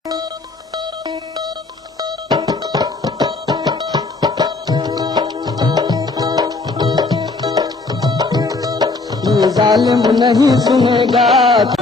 जालिम नहीं सुनेगा।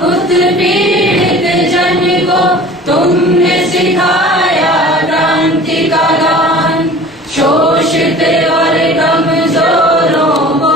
उत्पीड़ित जन को तुमने सिखाया क्रांति का गान, शोषित और कमजोरों को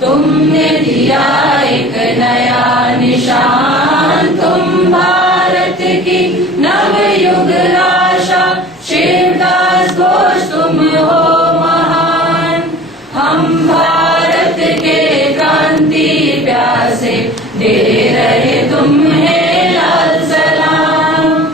तुमने दिया एक नया निशान। तुम भारत की नवयुग आशा, शिवदास घोष तुम हो महान। हम भारत के क्रांति प्यासे दे रहे तुम्हें लाल सलाम।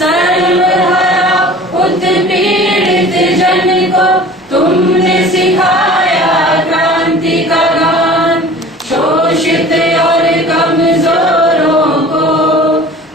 सर्वहरा उत्पीड़ित जन को तुमने सिखाया क्रांति का गान, शोषित और कमजोरों को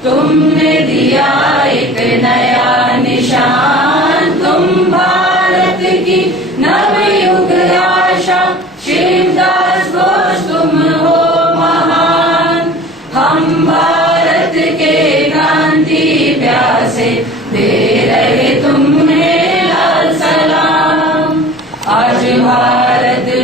तुमने दिया एक नया निशान। तुम भारत की नवयुग आशा, शिवदास घोष तुम हो महान। हम भारत के क्रांति प्यासे दे रहे तुम्हें लाल सलाम। आज भारत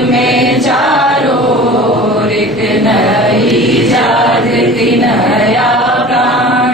में चारों ओर एक नई जागृति, नया प्राण।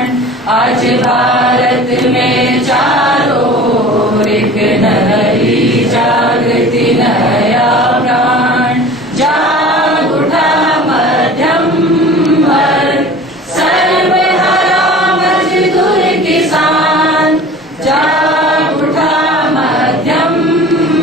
आज भारत में चारों ओर एक नई जागृति, नया प्राण। जाग उठा मध्यम वर्ग, सर्वहरा मजदूर किसान। जाग उठा मध्यम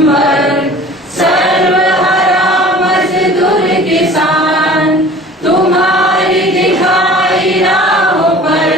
वर्ग, सर्वहरा मजदूर किसान। तुम्हारी दिखाई राहों पर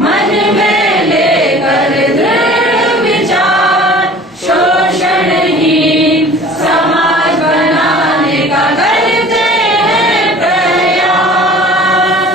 मन में लेकर दृढ़ विचार, शोषणहीन समाज बनाने का करते हैं प्रयास।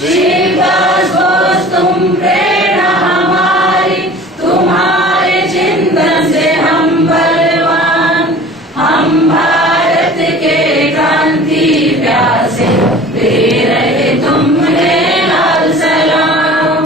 शिवदास घोष तुम प्रेरणा हमारी, तुम्हारे चिंतन से हम बलवान। हम भारत के क्रांति प्यासे दे रहे तुम्हें लाल सलाम।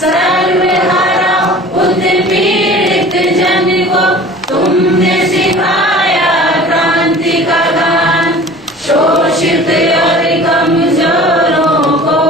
सर्वहरा उत्पीड़ित जन को तुमने सिखाया क्रांति का गान, शोषित और कमजोरों को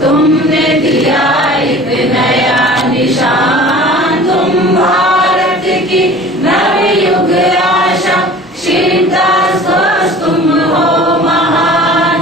तुमने दिया एक नया निशान। तुम भारत की नवयुग आशा, शिवदास घोष तुम हो महान।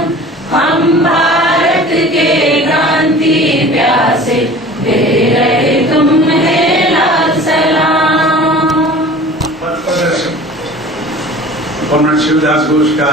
हम भारत के क्रांति प्यासे दे रहे तुम्हें लाल सलाम। कॉमरेड शिवदास घोष का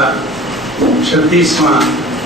36वां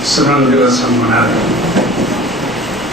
स्मरण दिवस हम मना रहे हैं,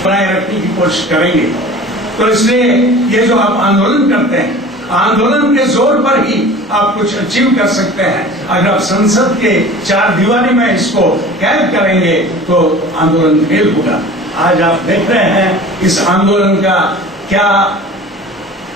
बनाए रखने की कोशिश करेंगे। तो इसलिए ये जो आप आंदोलन करते हैं, आंदोलन के जोर पर ही आप कुछ अचीव कर सकते हैं। अगर आप संसद के चार दीवारी में इसको कैद करेंगे तो आंदोलन फेल होगा। आज आप देख रहे हैं इस आंदोलन का क्या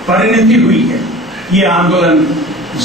परिणति हुई है। ये आंदोलन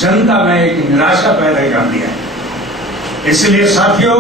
जनता में एक निराशा पैदा कर दिया है। इसलिए साथियों,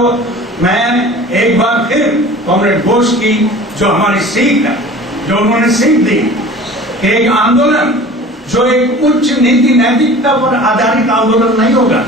मैं एक बार फिर कॉमरेड घोष की जो हमारी सीख है, जो उन्होंने सीख दी कि एक आंदोलन जो एक उच्च नीति नैतिकता पर आधारित आंदोलन नहीं होगा,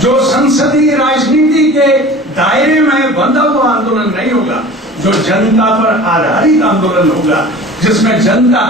जो संसदीय राजनीति के दायरे में बंधा हुआ आंदोलन नहीं होगा, जो जनता पर आधारित आंदोलन होगा, जिसमें जनता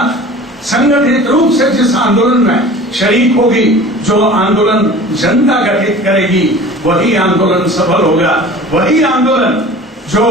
संगठित रूप से जिस आंदोलन में शरीक होगी, जो आंदोलन जनता गठित करेगी, वही आंदोलन सफल होगा। वही आंदोलन जो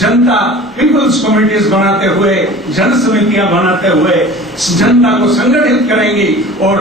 जनता पीपल्स कमिटीज बनाते हुए, जन समितियां बनाते हुए जनता को संगठित करेंगी और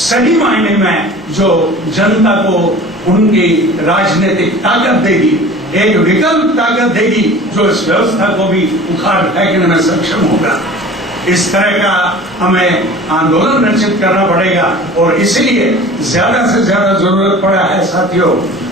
सही मायने में जो जनता को उनकी राजनीतिक ताकत देगी, एक विकल्प ताकत देगी जो इस व्यवस्था को भी उखाड़ फेंकने में सक्षम होगा। इस तरह का हमें आंदोलन रचित करना पड़ेगा और इसलिए ज्यादा से ज्यादा जरूरत पड़ा है साथियों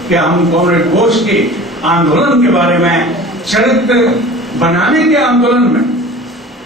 कि हम कॉमरेड घोष के आंदोलन के बारे में, चरित्र बनाने के आंदोलन में,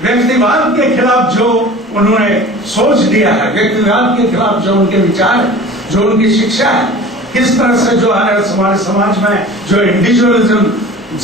व्यक्तिवाद के खिलाफ जो उन्होंने सोच दिया है, व्यक्तिवाद के खिलाफ जो उनके विचार है, जो उनकी शिक्षा है, किस तरह से जो है हमारे समाज में जो इंडिविजुअलिज्म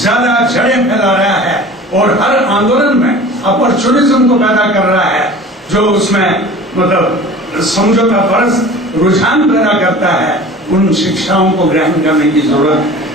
ज्यादा जड़ें फैला रहा है और हर आंदोलन में अपॉर्चुनिज्म को पैदा कर रहा है, जो उसमें मतलब समझौता परस्त रुझान पैदा करता है, उन शिक्षाओं को ग्रहण करने की जरूरत है।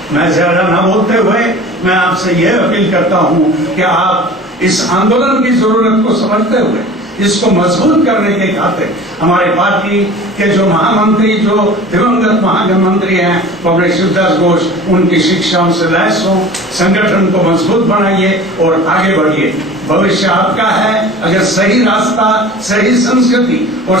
मैं ज्यादा न बोलते हुए मैं आपसे यह अपील करता हूं कि आप इस आंदोलन की जरूरत को समझते हुए इसको मजबूत करने के खातिर हमारे पार्टी के जो महामंत्री, जो दिवंगत महामंत्री हैं कॉमरेड शिवदास घोष, उनकी शिक्षाओं से लैस हों, संगठन को मजबूत बनाइए और आगे बढ़िए। भविष्य आपका है। अगर सही रास्ता, सही संस्कृति और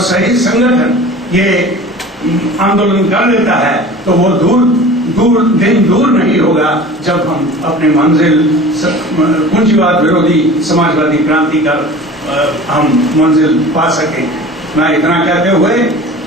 सही संगठन ये आंदोलन कर लेता है तो वो दिन दूर नहीं होगा जब हम अपनी मंजिल पूंजीवाद विरोधी समाजवादी क्रांति का हम मंजिल पा सके। मैं इतना कहते हुए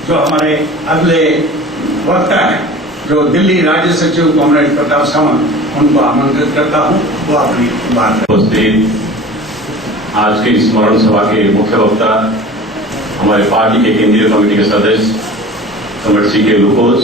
जो हमारे अगले वक्ता हैं, जो दिल्ली राज्य सचिव कॉमरेड प्रताप सावंत, उनको आमंत्रित करता हूं, वो अपनी बात उपस्थित आज के स्मरण सभा के मुख्य वक्ता हमारे पार्टी के केंद्रीय कमेटी के सदस्य कॉमरेड सी के ग्लूकोज,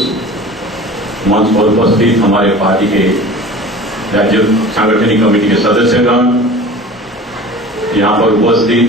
मंच पर उपस्थित हमारे पार्टी के राज्य सांगठनिक कमेटी के सदस्यगण, यहाँ पर उपस्थित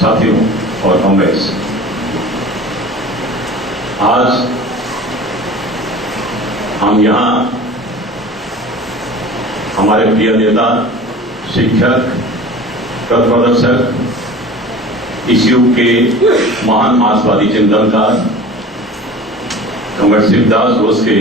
साथियों और कांग्रेस, आज हम यहाँ हमारे प्रिय नेता, शिक्षक, पथ प्रदर्शक, इस युग के महान मार्क्सवादी चिंतनकार कॉमरेड शिवदास घोष के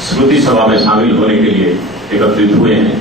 स्मृति सभा में शामिल होने के लिए एकत्रित हुए हैं।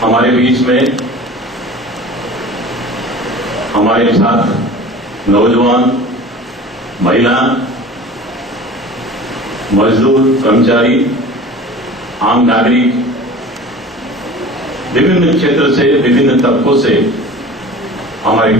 हमारे बीच में हमारे साथ नौजवान, महिला, मजदूर, कर्मचारी, आम नागरिक, विभिन्न क्षेत्र से, विभिन्न तबकों से हमारे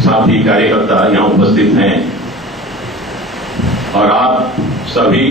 साथी कार्यकर्ता यहां उपस्थित हैं और आप सभी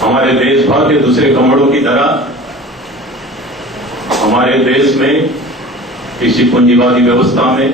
हमारे देश भर के दूसरे कमरों की तरह हमारे देश में किसी पूंजीवादी व्यवस्था में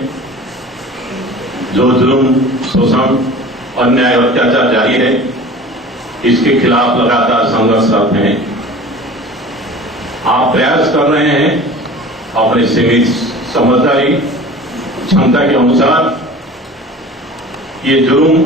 जो जुल्म, शोषण, अन्याय, अत्याचार जारी है, इसके खिलाफ लगातार संघर्षरत हैं। आप प्रयास कर रहे हैं अपने सीमित समझदारी, क्षमता के अनुसार ये जुल्म,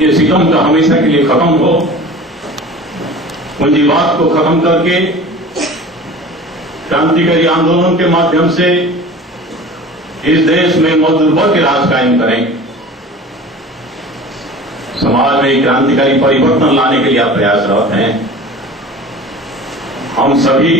ये सितम का हमेशा के लिए खत्म हो, पूंजीवाद को खत्म करके क्रांतिकारी आंदोलन के माध्यम से इस देश में मजदूर वर्ग के राज कायम करें, समाज में क्रांतिकारी परिवर्तन लाने के लिए आप प्रयासरत हैं। हम सभी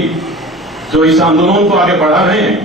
जो इस आंदोलन को आगे बढ़ा रहे हैं,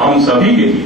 हम सभी के लिए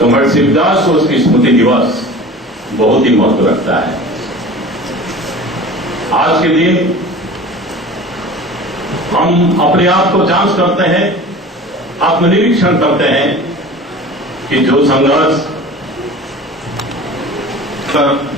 कॉमरेड शिवदास घोष की स्मृति दिवस बहुत ही महत्व रखता है। आज के दिन हम अपने आप को जांच करते हैं, आत्मनिरीक्षण करते हैं कि जो संघर्ष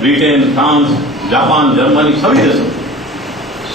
ब्रिटेन, फ्रांस, जापान, जर्मनी, सभी देशों,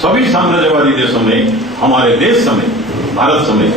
सभी साम्राज्यवादी देशों में, हमारे देश समेत, भारत समेत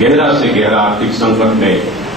गहरा से गहरा आर्थिक संकट में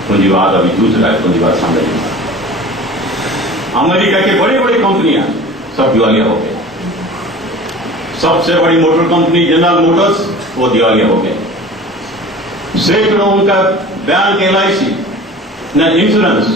पूंजीवाद अभी जूझ रहा है। पूंजीवाद साम्राज्यवाद, अमेरिका के बड़े बड़े कंपनियां सब दिवालिया हो गए। सबसे बड़ी मोटर कंपनी जनरल मोटर्स, वो दिवालिया हो गए। सैकड़ों उनका बैंक, LIC, न इंश्योरेंस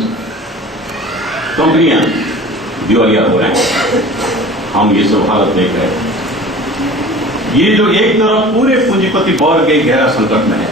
कंपनियां दिवालिया हो रहे हैं। हम ये सब हालत देख रहे हैं। ये जो एक तरफ पूरे पूंजीपति वर्ग के गहरा संकट में है,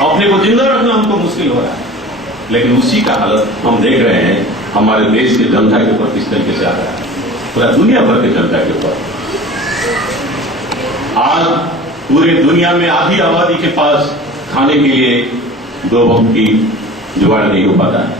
अपने को जिंदा रखना हमको मुश्किल हो रहा है, लेकिन उसी का हालत हम देख रहे हैं हमारे देश की जनता के ऊपर किस तरीके से आ रहा है, पूरा दुनिया भर की जनता के ऊपर। आज पूरे दुनिया में आधी आबादी के पास खाने के लिए 2 वक्त की जुगाड़ नहीं हो पाता है।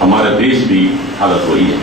हमारा देश भी हालत वही है।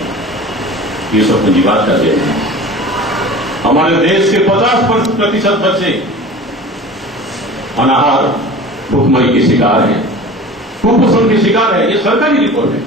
ये सब पूंजीवाद का देश है। हमारे देश के 50% बच्चे अनाहार, भूखमरी के शिकार हैं, कुपोषण के शिकार है। ये सरकारी रिपोर्ट है।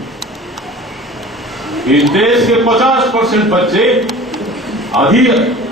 इस देश के 50% बच्चे,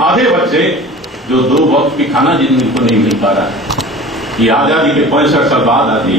आधे बच्चे जो 2 वक्त की खाना जिनको नहीं मिल पा रहा है, ये आजादी के 65 साल बाद आते ही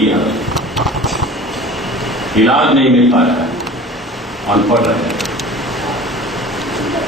इलाज नहीं मिल पा रहा है, अनपढ़ रहे हैं।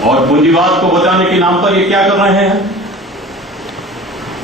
और पूंजीवाद को बचाने के नाम पर ये क्या कर रहे हैं?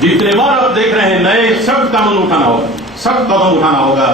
जितने बार आप देख रहे हैं नए सख्त कानून उठाना होगा, सख्त कदम उठाना होगा,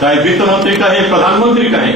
चाहे वित्त मंत्री कहे, प्रधानमंत्री कहे,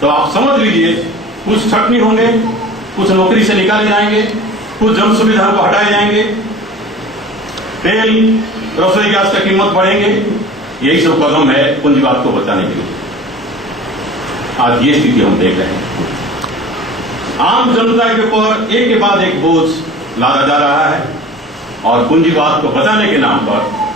तो आप समझ लीजिए कुछ छटनी होंगे, कुछ नौकरी से निकाले जाएंगे, कुछ जन सुविधाओं को हटाए जाएंगे, तेल रसोई गैस की कीमत बढ़ेंगे। यही सब कदम है पूंजीवाद को बचाने के लिए। आज ये स्थिति हम देख रहे हैं। आम जनता के ऊपर एक के बाद एक बोझ लादा जा रहा है और पूंजीवाद को बचाने के नाम पर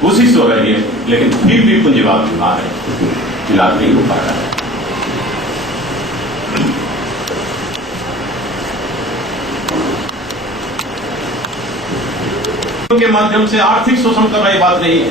कोशिश हो रही है, लेकिन फिर भी पूंजीवाद बीमार है, इलाज नहीं हो पा रहा है। के माध्यम से आर्थिक शोषण कर रही बात नहीं है।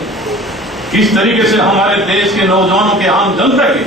किस तरीके से हमारे देश के नौजवानों के, आम जनता के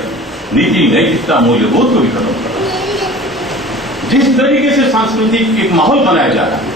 नीति नैतिकता मूल्यबोध को भी खत्म कर रहा है। जिस तरीके से सांस्कृतिक एक माहौल बनाया जा रहा है,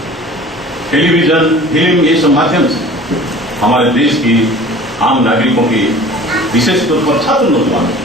टेलीविजन, फिल्म, ये सब माध्यम से हमारे देश की आम नागरिकों की, विशेष तौर पर छात्र नौजवानों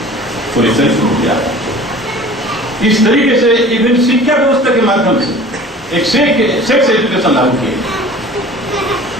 को रिसर्च हो गया है। इस तरीके से इवन शिक्षा व्यवस्था के माध्यम से एक सेक्स एजुकेशन लागू किया,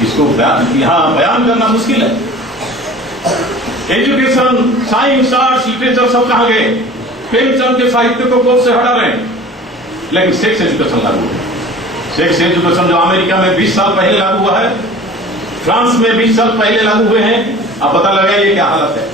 इसको यहां बयान करना मुश्किल है। एजुकेशन, साइंस, आर्ट्स, लिटरेचर सब कहां गए? प्रेमचंद के साहित्य को कोर्स से हटा रहे हैं, लेकिन सेक्स एजुकेशन लागू है। सेक्स एजुकेशन जो अमेरिका में 20 साल पहले लागू हुआ है, फ्रांस में 20 साल पहले लागू हुए हैं। अब पता लगाइए क्या हालत है।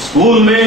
स्कूल में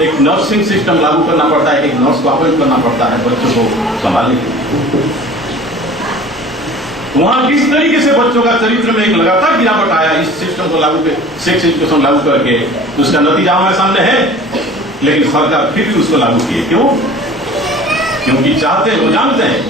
एक नर्सिंग सिस्टम लागू करना पड़ता है, एक नर्स को अपॉइंट करना पड़ता है बच्चों को संभालने के लिए। वहां किस तरीके से बच्चों का चरित्र में एक लगातार गिरावट आया इस सिस्टम को लागू कर, सेक्स एजुकेशन लागू करके, तो उसका नतीजा हमारे सामने है। लेकिन सरकार फिर भी उसको लागू किए। क्यों? क्योंकि चाहते हैं, वो जानते हैं,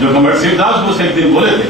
जो कमरेड शिवदास बोस एक दिन बोले थे,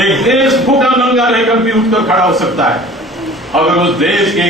एक देश भूखा नंगा रहकर भी उठकर खड़ा हो सकता है अगर उस देश के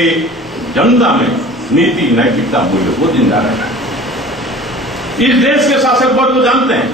जनता में नीति नैतिकता मूल्य को जिंदा रहे। इस देश के शासक वर्ग को जानते हैं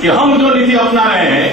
कि हम जो नीति अपना रहे हैं,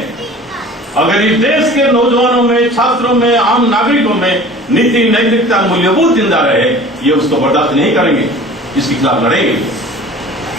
अगर इस देश के नौजवानों में, छात्रों में, आम नागरिकों में नीति नैतिकता मूल्यबोध जिंदा रहे, ये उसको बर्दाश्त नहीं करेंगे, इसके खिलाफ लड़ेंगे।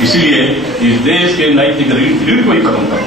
इसलिए इस देश के नैतिक रीढ़ को ही खत्म करो।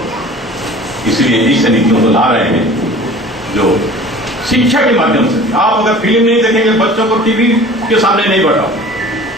इसलिए ऐसे नीतियों को ला रहे हैं जो शिक्षा के माध्यम से। आप अगर फिल्म नहीं देखेंगे, बच्चों को टीवी के सामने नहीं बैठाओ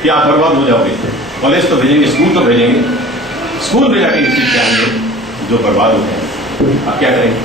कि आप बर्बाद हो जाओगे। कॉलेज तो भेजेंगे, स्कूल तो भेजेंगे, स्कूल में जाके सीख आएंगे जो बर्बाद हो गए। आप क्या करेंगे?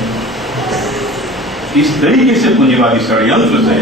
इस तरीके से पूंजीवादी षड्यंत्र से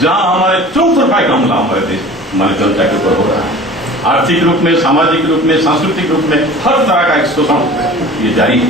जहां हमारे चौतरफा का हमला हमारे देश, हमारी जनता के ऊपर हो रहा है, आर्थिक रूप में, सामाजिक रूप में, सांस्कृतिक रूप में, हर तरह का एक शोषण ये जारी है।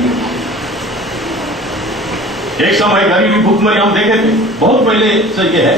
एक समय गरीबी भूखमरी हम देखे थे, बहुत पहले से ये है,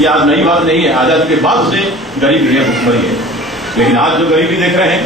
ये आज नई बात नहीं है, आजादी के बाद से गरीबी है, भूखमरी है। लेकिन आज जो गरीबी देख रहे हैं,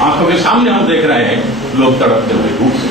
आंखों के सामने हम देख रहे हैं, लोग तड़पते हुए भूख से।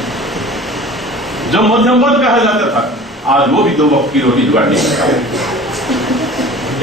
जो मध्यम वर्ग कहा जाता था, आज वो भी 2 वक्त की रोटी जुगाड़ नहीं करता।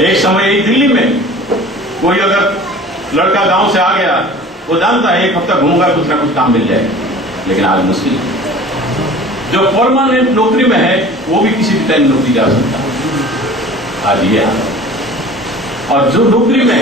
एक समय दिल्ली में कोई अगर लड़का गांव से आ गया, वो जानता है 1 हफ्ता घूमूंगा, कुछ ना कुछ काम मिल जाएगा। लेकिन आज मुश्किल है। जो परमानेंट नौकरी में है, वो भी किसी भी टाइम नौकरी जा सकता है। आज ये हाल है। और जो नौकरी में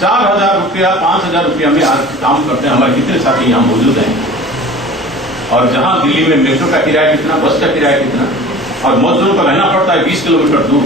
4000 रुपया, 5000 रुपया में आज काम करते हैं, हमारे कितने साथी यहां मौजूद हैं। और जहां दिल्ली में मेट्रो का किराया कितना, बस का किराया कितना, और मजदूरों को रहना पड़ता है 20 किलोमीटर दूर,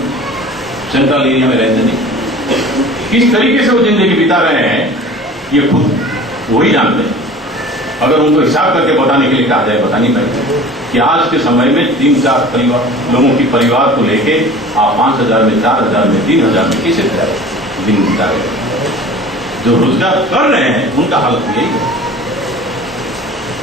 सेंट्रल एरिया में रहते नहीं। किस तरीके से वो जिंदगी बिता रहे हैं, ये खुद वही जानते हैं। अगर उनको हिसाब करके बताने के लिए कहा जाए, बता नहीं पाएंगे कि आज के समय में 3-4 परिवार लोगों की परिवार को लेके आप 5000 में, 4000 में, 3000 में कैसे दिन बिता रहे। जो रोजगार कर रहे हैं उनका हालत यही है।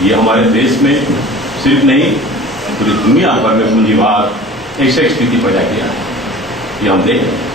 ये हमारे देश में सिर्फ नहीं, पूरी दुनिया भर में पूंजीवाद ऐसी स्थिति पैदा किया है, ये हम देख रहे हैं।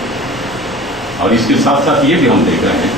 और इसके साथ साथ ये भी हम देख रहे हैं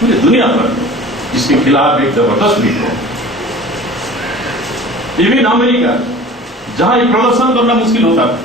पूरी दुनिया भर इसके खिलाफ एक जबरदस्त लीड है। इवन अमेरिका, जहां एक प्रदर्शन करना मुश्किल होता था,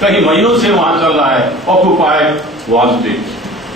कई महीनों से वहां चल रहा है occupied wall street.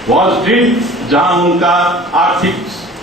Wall street जहां उनका आर्थिक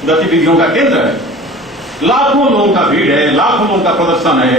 गतिविधियों का केंद्र है, लाखों लोगों का भीड़ है, लाखों लोगों का प्रदर्शन है।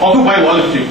ऑक्यूपाई वॉल स्ट्रीट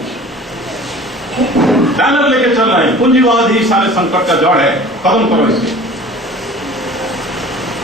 बैनर लेके चल रहे हैं, पूंजीवाद ही सारे संकट का जड़ है, खत्म करो इसके,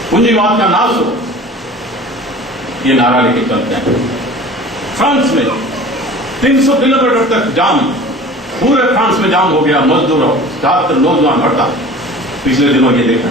पूंजीवाद का नाश हो। ये नारा लेके चलते हैं। फ्रांस में 300 किलोमीटर तक जाम, पूरे फ्रांस में जाम हो गया, मजदूरों, छात्र, नौजवान हड़ताल। पिछले दिनों ये देखा।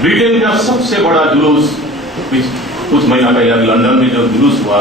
ब्रिटेन का सबसे बड़ा जुलूस कुछ महीना पहले लंदन में जो जुलूस हुआ,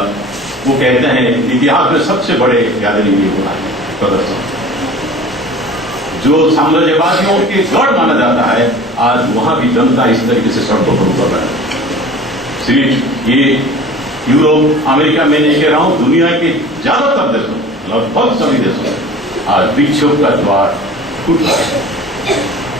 वो कहते हैं इतिहास में सबसे बड़े गैदरिंग में हुआ है प्रदर्शन। जो साम्राज्यवादियों के गढ़ माना जाता है, आज वहां भी जनता इस तरीके से सड़कों पर उतर रहा है। सिर्फ ये यूरोप, अमेरिका में नहीं कह रहा हूं, दुनिया के ज्यादातर देशों, लगभग सभी देशों में आज विक्षोभ का ज्वार उठ रहा है।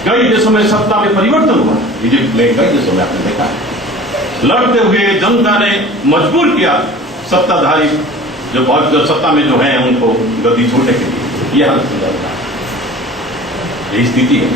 कई देशों में सत्ता में परिवर्तन हुआ, इजिप्ट में कई देशों में आपने देखा है। लड़ते हुए जनता ने मजबूर किया सत्ताधारी जो सत्ता में जो है उनको गद्दी छोड़ने के लिए। यह हालत सुधरता है, यही स्थिति है।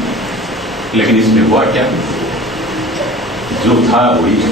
लेकिन इसमें हुआ क्या? जो था वही है।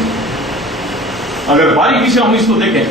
अगर बारीकी से हम इसको देखें,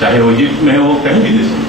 चाहे वो इजिप्ट में हो, कहीं भी देश में,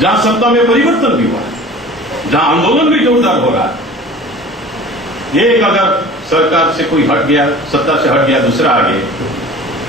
जहां सत्ता में परिवर्तन भी हुआ है, जहां आंदोलन भी जोरदार हो रहा है, एक अगर सरकार से कोई हट गया, सत्ता से हट गया, दूसरा आ गया,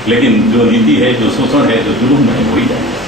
लेकिन जो नीति है, जो शोषण है, जो जुल्म है, वही जाएगा।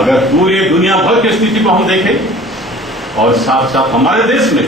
अगर पूरे दुनिया भर की स्थिति को हम देखें और साथ साथ हमारे देश में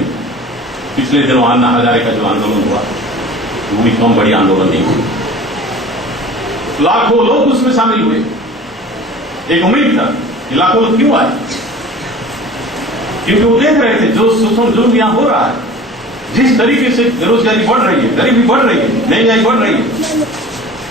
पिछले दिनों अन्ना हजारे का जो आंदोलन हुआ, वो भी कम बड़ी आंदोलन नहीं हुई। लाखों लोग उसमें शामिल हुए। एक उम्मीद था कि लाखों लोग क्यों आए, क्योंकि वो देख रहे थे जो शोषण जुल्म यहां हो रहा है, जिस तरीके से बेरोजगारी बढ़ रही है, गरीबी बढ़ रही है, महंगाई बढ़ रही है,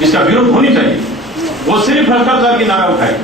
इसका विरोध होनी चाहिए। वो सिर्फ भ्रष्टाचार की नारा उठाई,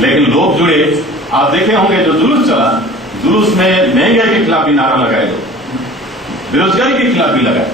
लेकिन लोग जुड़े। आप देखे होंगे जो जुलूस चला, जुलूस में महंगाई के खिलाफ भी नारा लगाए, लोग बेरोजगारी के खिलाफ भी लगाए।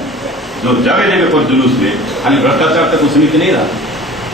जो जगह जगह पर जुलूस में खाली भ्रष्टाचार तक सीमित नहीं रहा,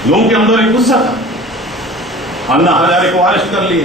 लोगों के अंदर एक गुस्सा था। अन्ना हजारे को अरेस्ट कर लिए,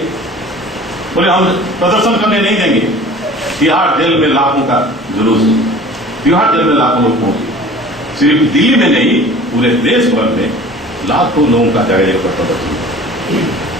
बोले हम प्रदर्शन करने नहीं देंगे। तिहाड़ जेल में लाखों का जुलूस, तिहाड़ जेल में लाखों लोग पहुंचे। सिर्फ दिल्ली में नहीं, पूरे देश भर में लाखों लोगों का जगह जगह पर प्रदर्शन।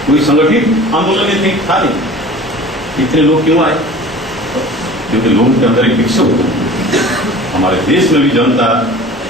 कोई संगठित आंदोलन नहीं था नहीं। इतने लोग क्यों आए? क्योंकि लोगों के अंदर एक विक्षोभ। हमारे देश में भी जनता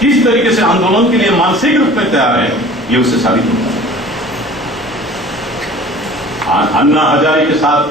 किस तरीके से आंदोलन के लिए मानसिक रूप में तैयार है, ये उससे साबित होता है। अन्ना हजारे के साथ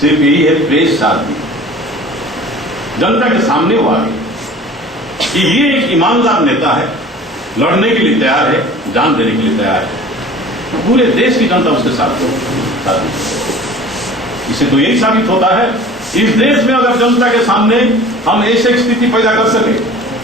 सिर्फ यही है, प्रेस साथ दी, जनता के सामने वो आ गए कि ये एक ईमानदार नेता है, लड़ने के लिए तैयार है, जान देने के लिए तैयार है। पूरे देश की जनता उसके साथ इससे तो यही साबित होता है, इस देश में अगर जनता के सामने हम ऐसी स्थिति पैदा कर सके,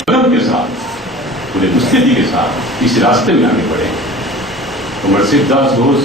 लगन के साथ, पूरे मुस्तैदी के साथ इस रास्ते में आगे बढ़े। तो महर्षि दास घोष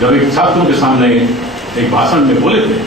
जब एक छात्रों के सामने एक भाषण में बोले थे,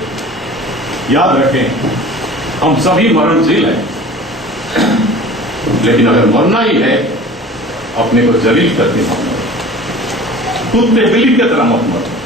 याद रखें हम सभी मरणशील हैं, लेकिन अगर मरना ही है, अपने को जलील करके मत मरो, कुत्ते बिल्ली की तरह मत मरो।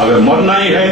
अगर मरना ही है,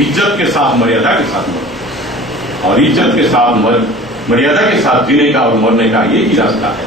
इज्जत के साथ, मर्यादा के साथ मरो। और इज्जत के साथ, मर्यादा के साथ जीने का और मरने का एक ही रास्ता है,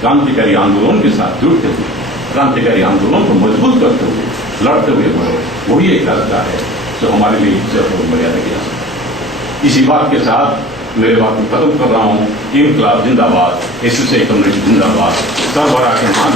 क्रांतिकारी आंदोलन के साथ जुड़ते हुए, क्रांतिकारी आंदोलन को मजबूत करते हुए, लड़ते हुए मरो। वही एक रास्ता है जो हमारे लिए इज्जत और मर्यादा की रास्ता है। इसी बात के साथ मेरे बात को खत्म कर रहा हूं। इनकलाब जिंदाबाद, एसोसिएशन जिंदाबाद, सरबराह के मान